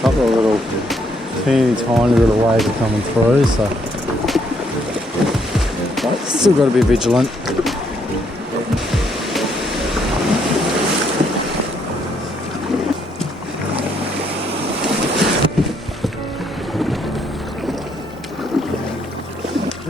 Couple of little teeny tiny little waves are coming through, so but still got to be vigilant.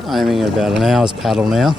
Aiming at about an hour's paddle now.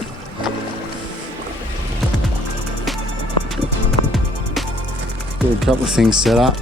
Got a couple of things set up.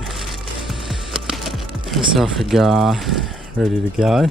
Myself a gar ready to go.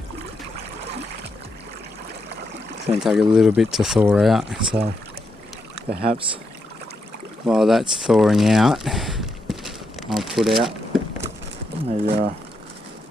It's going to take a little bit to thaw out, so perhaps while that's thawing out, I'll put out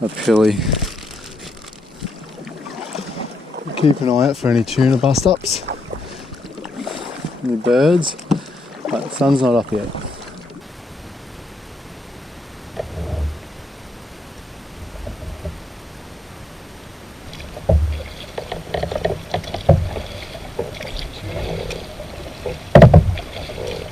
a pilly. Keep an eye out for any tuna bust ups, any birds, but the sun's not up yet.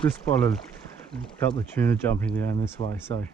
Just spotted a couple of tuna jumping down this way, so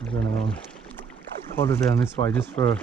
I'm going to potter down this way just for a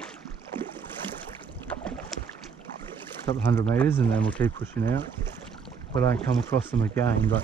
couple hundred metres, and then we'll keep pushing out. If I don't come across them again, but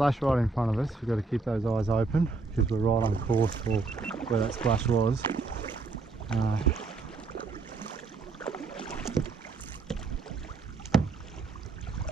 splash right in front of us. We've got to keep those eyes open because we're right on course for where that splash was.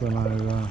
Don't know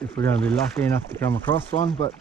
if we're going to be lucky enough to come across one, but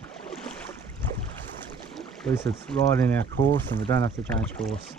at least it's right in our course and we don't have to change course.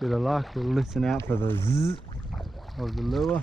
Bit of luck, we'll listen out for the zzz of the lure,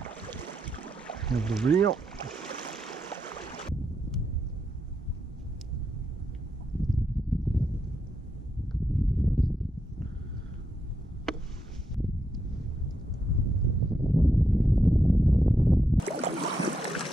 of the reel.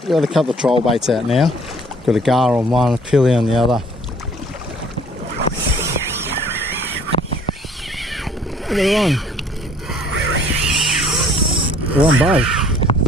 Got a couple of troll baits out now. Got a gar on one, a pilly on the other. Look at one. They're on both.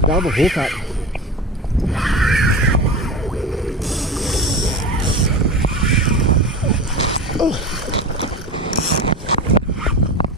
Double hook up. Oh.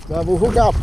Double hook up.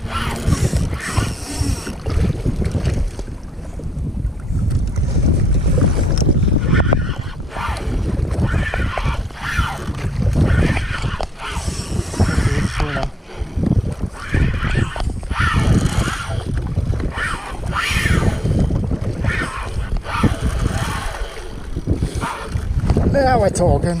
Now we're talking.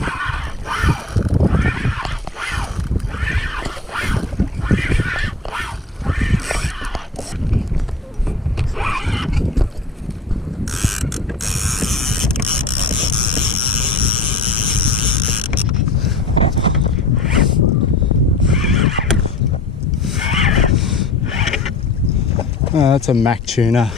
Oh, that's a mac tuna.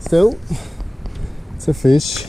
Still, it's a fish.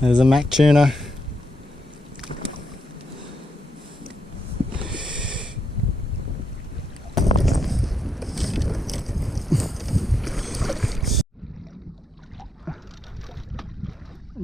There's a mac tuna.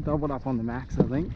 Doubled up on the max, I think.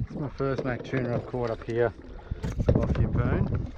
It's my first mac tuna I've caught up here off Yeppoon.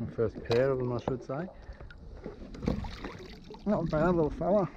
My first pair of them, I should say. Not bad, little fella.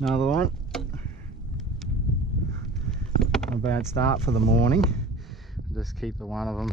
Another one. Not a bad start for the morning. Just keep the one of them.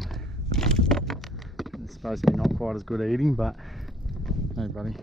It's supposed to be not quite as good eating, but hey buddy.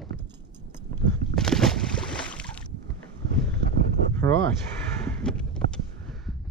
Right,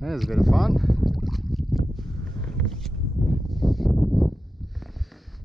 there's a bit of fun.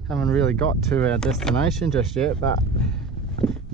Haven't really got to our destination just yet, but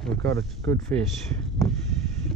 we've got a good fish.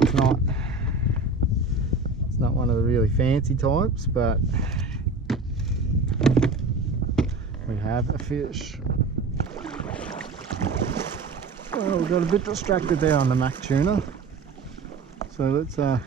It's not one of the really fancy types, but we have a fish. Well, we got a bit distracted there on the mac tuna, so let's get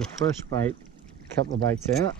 a fresh bait, a couple of baits out.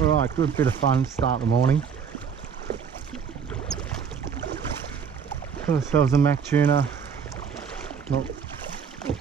Alright, good bit of fun to start the morning. Got ourselves a mac tuna. Not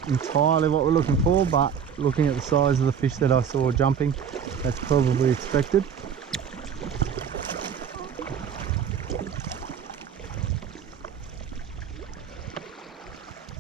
entirely what we're looking for, but looking at the size of the fish that I saw jumping, that's probably expected.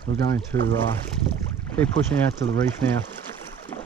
We're going to keep pushing out to the reef now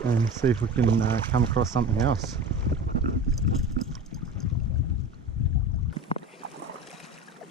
and see if we can come across something else.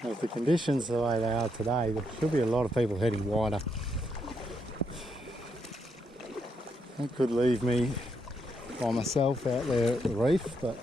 If the conditions the way they are today, there should be a lot of people heading wider. That could leave me by myself out there at the reef, but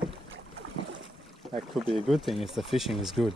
that could be a good thing if the fishing is good.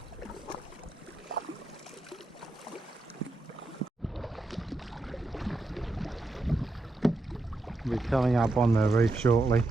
We'll be coming up on the reef shortly.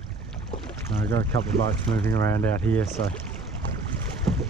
I've got a couple of boats moving around out here, so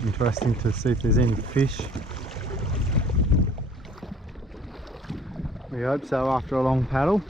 interesting to see if there's any fish. We hope so after a long paddle.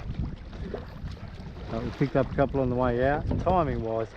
We picked up a couple on the way out. Timing wise,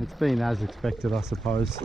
it's been as expected, I suppose.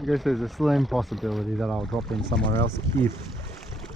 I guess there's a slim possibility that I'll drop in somewhere else if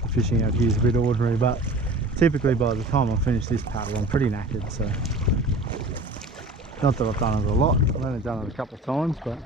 the fishing out here is a bit ordinary, but typically by the time I finish this paddle I'm pretty knackered, so not that I've done it a lot, I've only done it a couple of times, but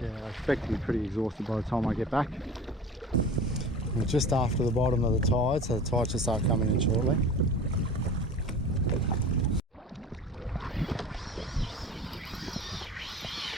yeah, I expect to be pretty exhausted by the time I get back. We're just after the bottom of the tide, so the tide should start coming in shortly.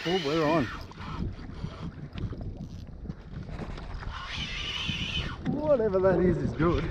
Oh, we're on. Whatever that is good.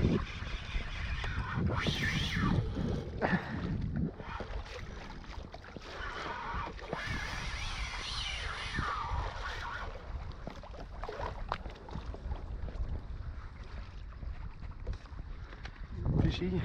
Fishy.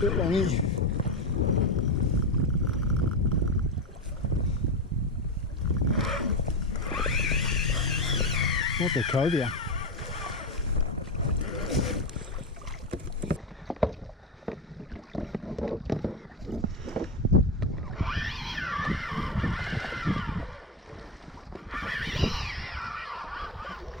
Bit longy. What a cobia.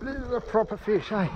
This is a proper fish, eh?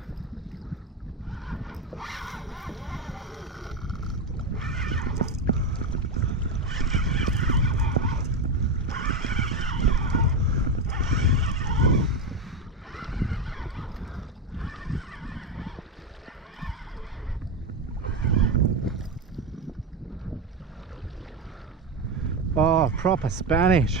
Oh, proper Spanish.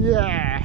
Yeah.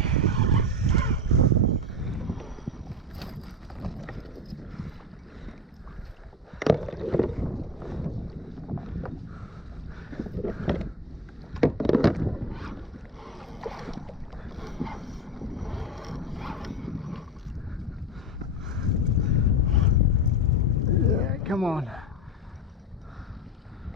Yeah, come on.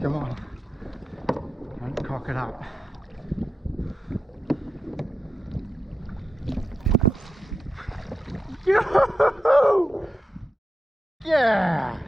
Come on. Don't cock it up. Yoo-hoo! Yeah!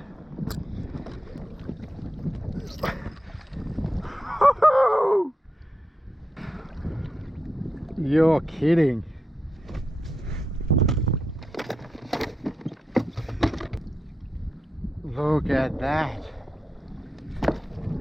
Woo-hoo! You're kidding. Look at that.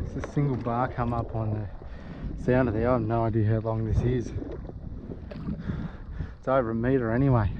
It's a single bar come up on the sound of the. I have no idea how long this is. It's over a metre anyway.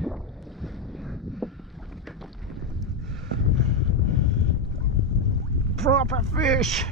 Proper fish.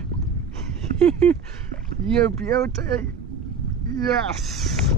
You beauty. Yes.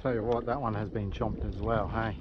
Tell you what, that one has been chomped as well, hey?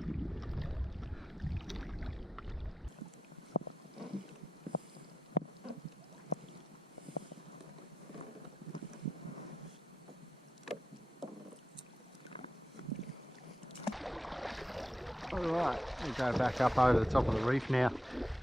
Alright, we'll go back up over the top of the reef now.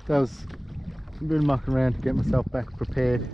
That was a bit of mucking around to get myself back prepared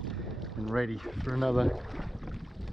and ready for another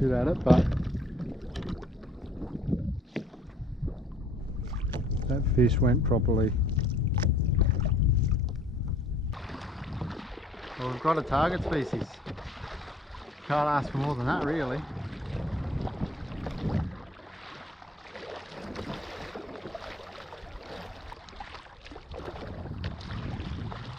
hit at it, but that fish went properly. Well, we've got a target species. Can't ask for more than that, really.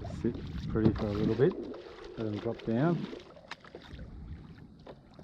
Just sit pretty for a little bit, let them drop down.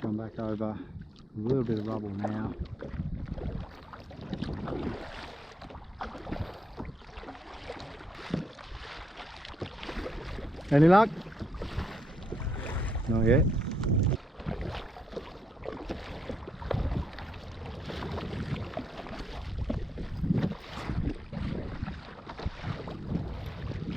Come back over a little bit of rubble now. Any luck? Not yet.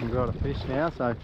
We've got a fish now, so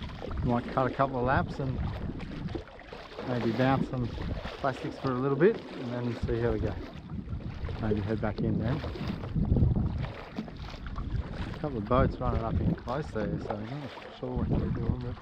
we might cut a couple of laps and maybe bounce some plastics for a little bit and then see how we go. Maybe head back in then. A couple of boats running up in close there, so I'm not sure what they're doing.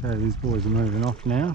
But okay, these boys are moving off now.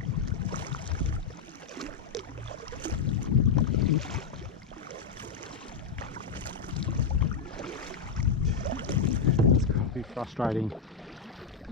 It's got to be frustrating.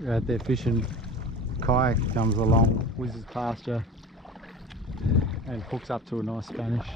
You're out there fishing, kayak comes along, whizzes past you and hooks up to a nice Spanish.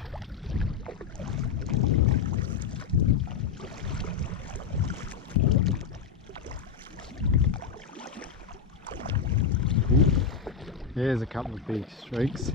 There's a couple of big streaks.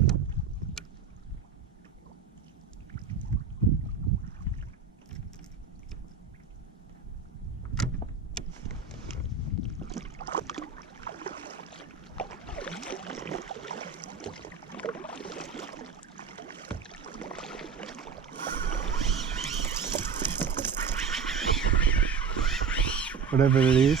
whatever it is,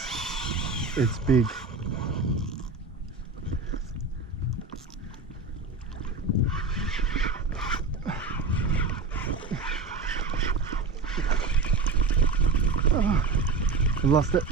it's big. Oh, I've lost it.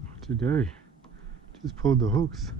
What to do? Just pulled the hooks.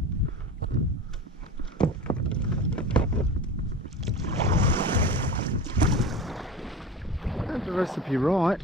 Had the recipe right.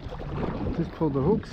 Just pulled the hooks.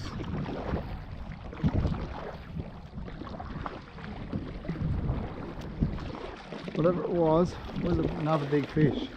Whatever it was another big fish.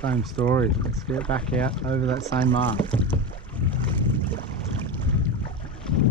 Same story. Let's get back out over that same mark.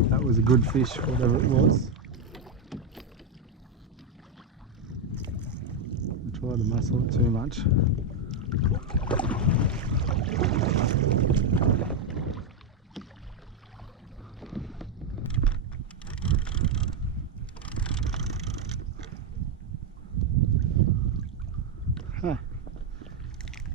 That was a good fish, whatever it was. I try to muscle it too much.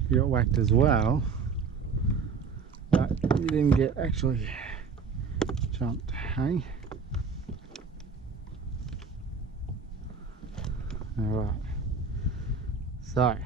You got whacked as well, but you didn't get actually jumped, hey? Alright, so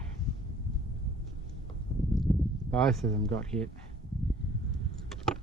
both of them got hit.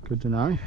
Good to know.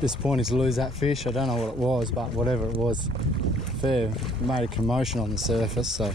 Disappointed to lose that fish. I don't know what it was, but whatever it was, fair. It made a commotion on the surface, so.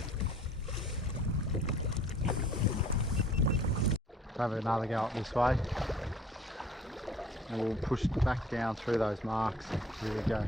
Have another go up this way, and we'll push back down through those marks. Here we go.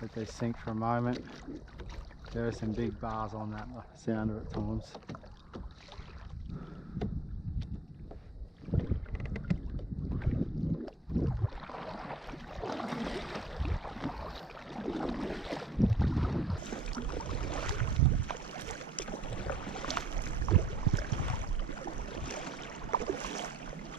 Let these sink for a moment. There are some big bars on that sounder at times.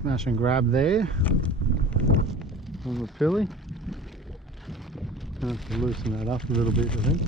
Smash and grab there on the pilly. I have to loosen that up a little bit, I think.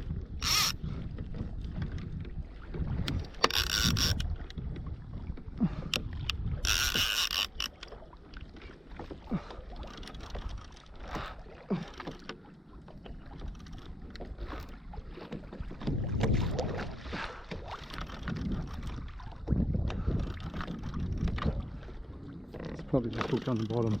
Probably just hooked on the bottom.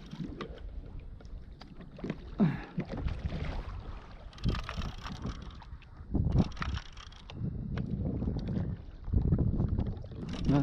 No,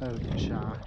that was a shark.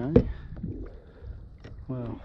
Okay, well,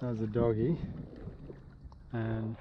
that was a doggy, and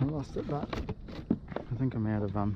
I lost it, but I think I'm out of the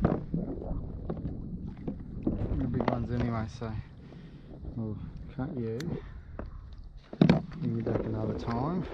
big ones anyway, so we'll cut you, bring you back another time.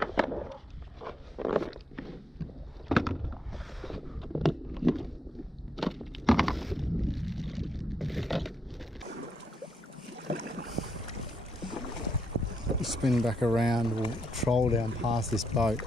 Spin back around, we'll troll down past this boat.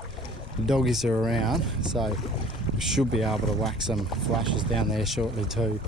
The doggies are around, so we should be able to whack some flashes down there shortly too.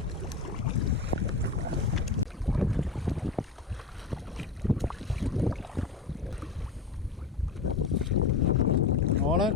On it.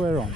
we're on.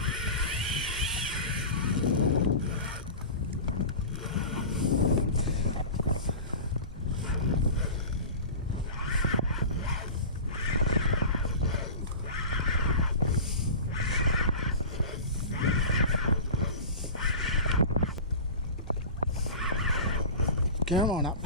Come on up.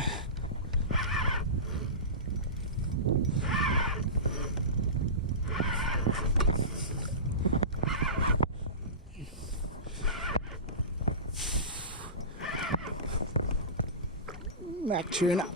Mac tuna.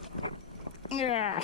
Yeah.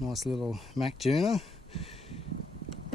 Nice little Mac tuna.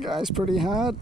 Goes pretty hard.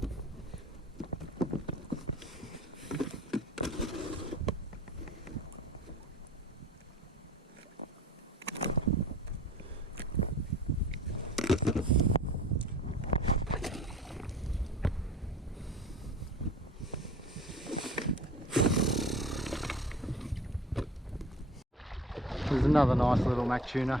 There's another nice little Mac tuna.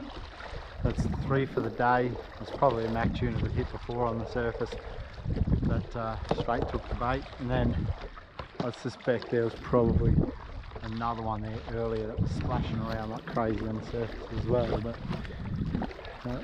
That's 3 for the day. It's probably a Mac tuna we'd hit before on the surface, but straight took the bait. And then I suspect there was probably another one there earlier that was splashing around like crazy on the surface as well. But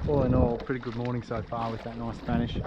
all in all, pretty good morning so far with that nice Spanish.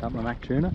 Got my Mac tuna.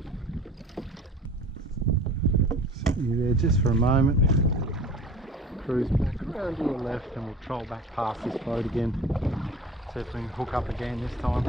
Sit you there just for a moment. Cruise back around to the left and we'll troll back past this boat again. See if we can hook up again this time.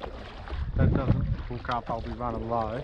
If that doesn't hook up, I'll be running low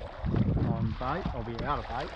on bait. I'll be out of bait,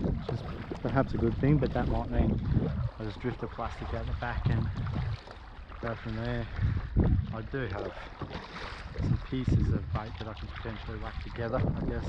which is perhaps a good thing, but that might mean I just drift the plastic out the back and go from there. I do have some pieces of bait that I could potentially whack together, I guess.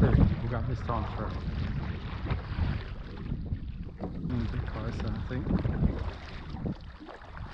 See if we can hook up this time for a bit closer, I think.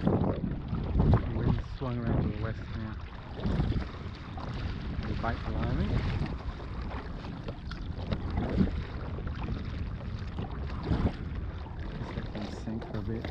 The wind's swung around to the west now. The bait below me. Just let them sink for a bit.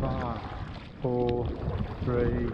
5, 4, 3,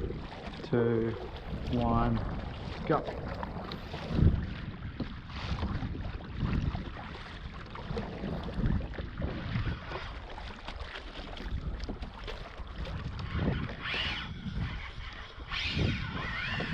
2, 1, go.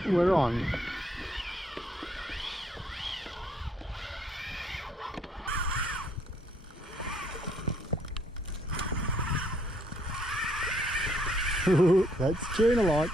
We're on. That's tuna like.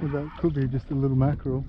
Well, that could be just a little mackerel.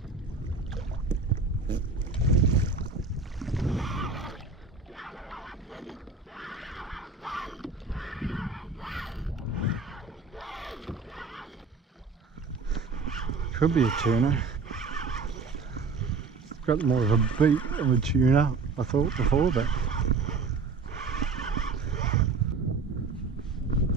Could be a tuna. It's got more of a beat of a tuna, I thought before, but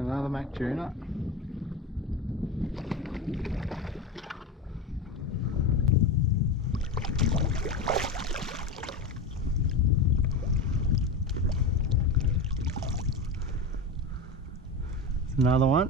another Mac tuna. Another one.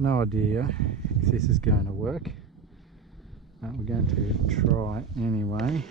No idea if this is going to work. But we're going to try anyway.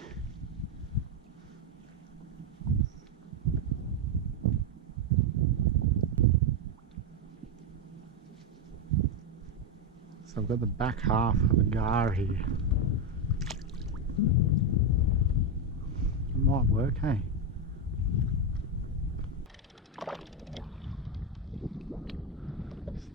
I've got the back half of a gar here. It might work, hey?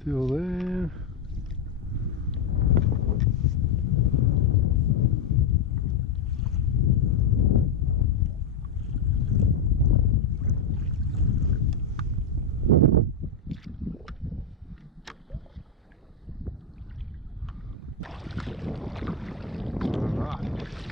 Still there.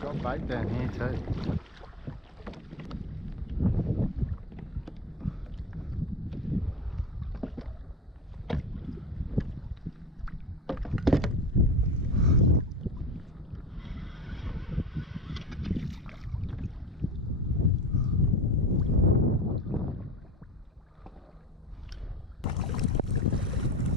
Got bait down here too.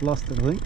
Lost it, I think.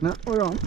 No, we're on.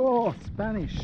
Oh, Spanish.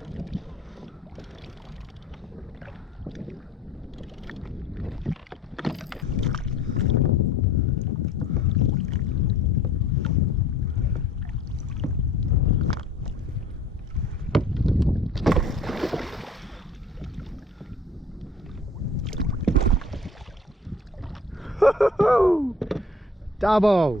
Double,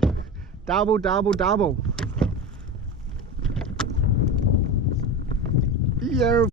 double, double, double. You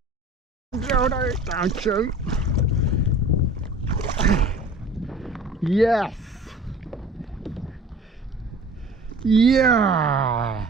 don't you? Yes. Yeah.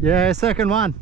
Yeah, second one.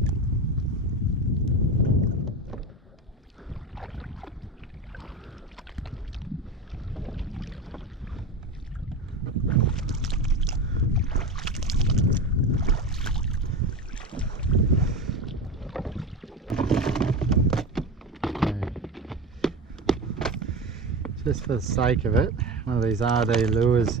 Just for the sake of it, one of these RD lures,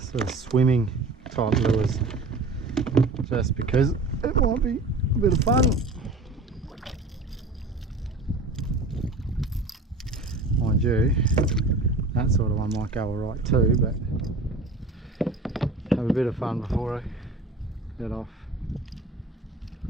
sort of swimming type lures, just because it might be a bit of fun. Mind you, that sort of one might go alright too, but have a bit of fun before I get off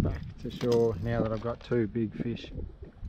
back to shore now that I've got two big fish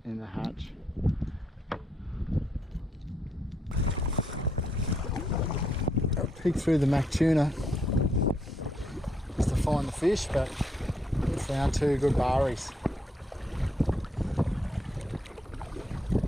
in the hatch. Peek through the Mac tuna just to find the fish, but we found two good barries.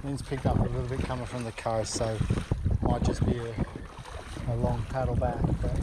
Wind's picked up a little bit coming from the coast, so might just be a long paddle back. But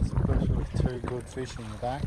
especially with two good fish in the back.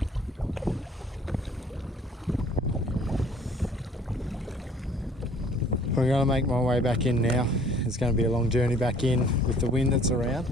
I'm going to make my way back in now. It's going to be a long journey back in with the wind that's around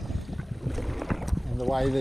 and the way the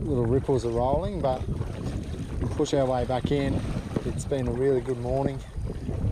little ripples are rolling, but we'll push our way back in. It's been a really good morning.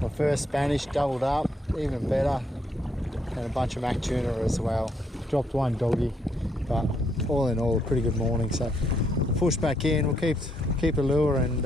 My first Spanish doubled up, even better, and a bunch of Mac tuna as well. Dropped one doggy, but all in all a pretty good morning. So we'll push back in, we'll keep a lure and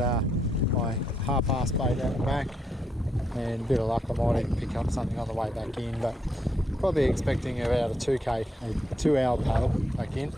my half-ass bait out the back, and a bit of luck I might even pick up something on the way back in, but probably expecting about a 2-hour paddle back in,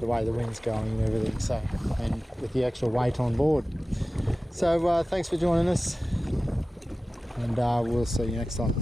the way the wind's going and everything, so, and with the extra weight on board. So thanks for joining us, and we'll see you next time.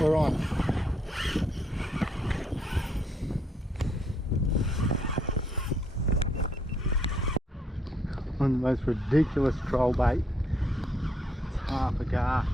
We're on. One of the most ridiculous troll bait. It's half a gar.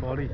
Body.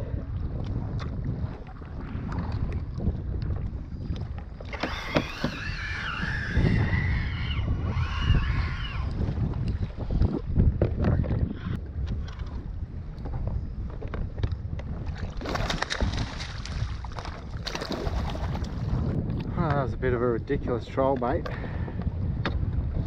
Oh, that was a bit of a ridiculous troll bait,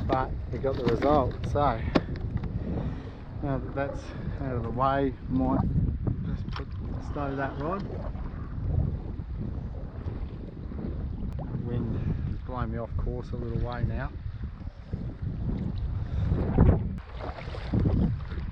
but we got the result. So now that that's out of the way, might just stow that rod. The wind is blowing me off course a little way now.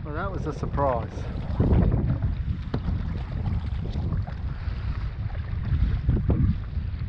Well, that was a surprise.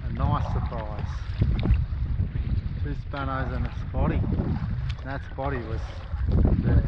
A nice surprise. 2 spanos and a spotty. That spotty was there.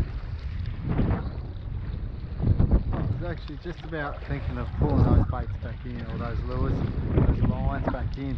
I was actually just about thinking of pulling those baits back in, or those lures, those lines back in.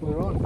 We're on.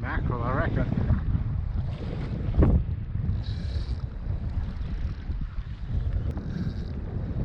Mackerel, I reckon.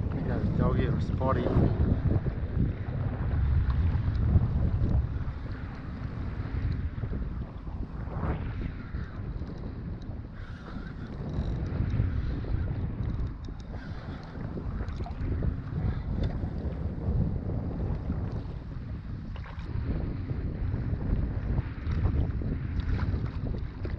I think that's a doggy or a spotty.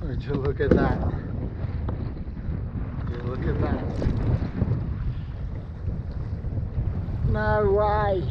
Would you look at that? Would you look at that? No way!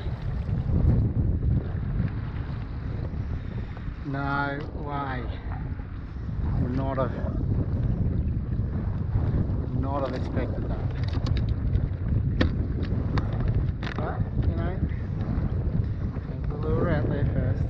No way! Would not have expected that. But, you know, there's the lure out there first.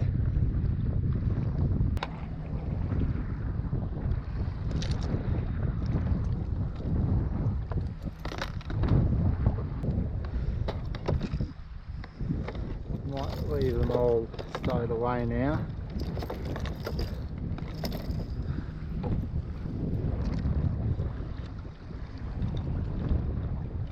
Might leave them all stowed away now.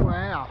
Wow,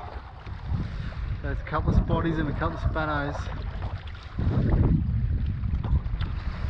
there's a couple of spotties and a couple of spanos.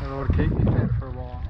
That ought to keep me fed for a while.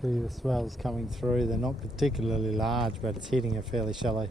See the swells coming through. They're not particularly large, but it's hitting a fairly shallow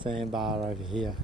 sandbar over here.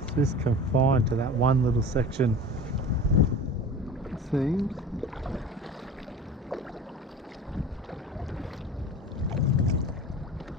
It's just confined to that one little section, it seems.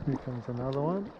Here comes another one.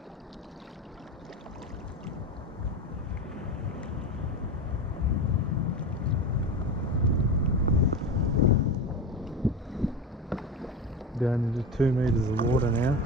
Down into 2 meters of water now.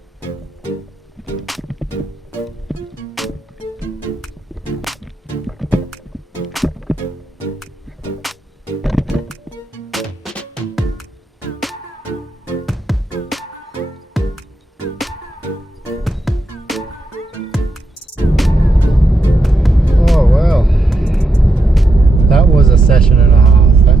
Session and a half.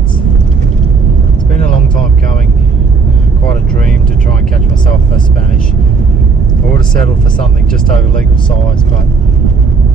It's been a long time coming. Quite a dream to try and catch myself a Spanish. I would have settled for something just over legal size, but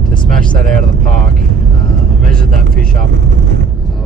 to smash that out of the park, I measured that fish up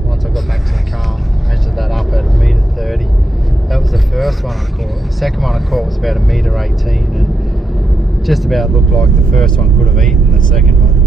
once I got back to the car. I measured that up at 1.30 m. That was the first one I caught. The second one I caught was about 1.18 m, and just about looked like the first one could have eaten the second one.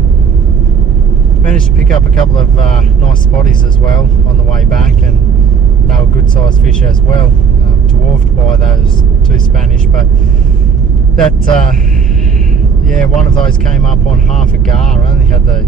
Managed to pick up a couple of nice spotties as well on the way back, and they were good sized fish as well, dwarfed by those 2 Spanish, but that yeah, one of those came up on half a gar. I only had the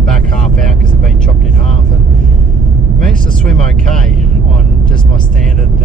back half out because it'd been chopped in half, and managed to swim okay on just my standard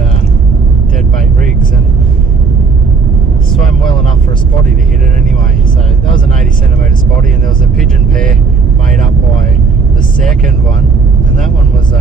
dead bait rigs, and swam well enough for a spotty to hit it anyway. So that was an 80 centimetre spotty, and there was a pigeon pair made up by the second one, and that one was a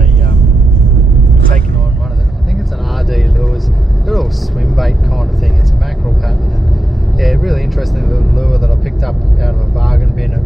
taken on one of the, I think it's an RD lures, little swim bait kind of thing. It's a mackerel pattern, and yeah, really interesting little lure that I picked up out of a bargain bin at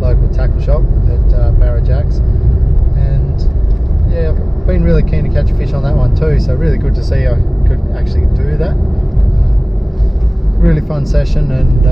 local tackle shop at Barrajacks, and yeah, I've been really keen to catch a fish on that one too, so really good to see I could actually do that. Really fun session, and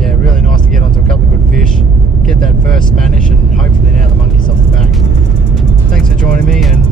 yeah, really nice to get onto a couple of good fish, get that first Spanish, and hopefully now the monkey's off the back. Thanks for joining me, and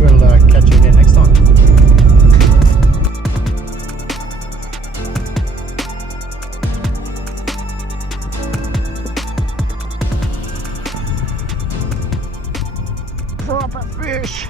we'll catch you again next time. Proper fish!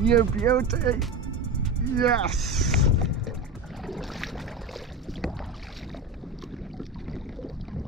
You beauty! Yes!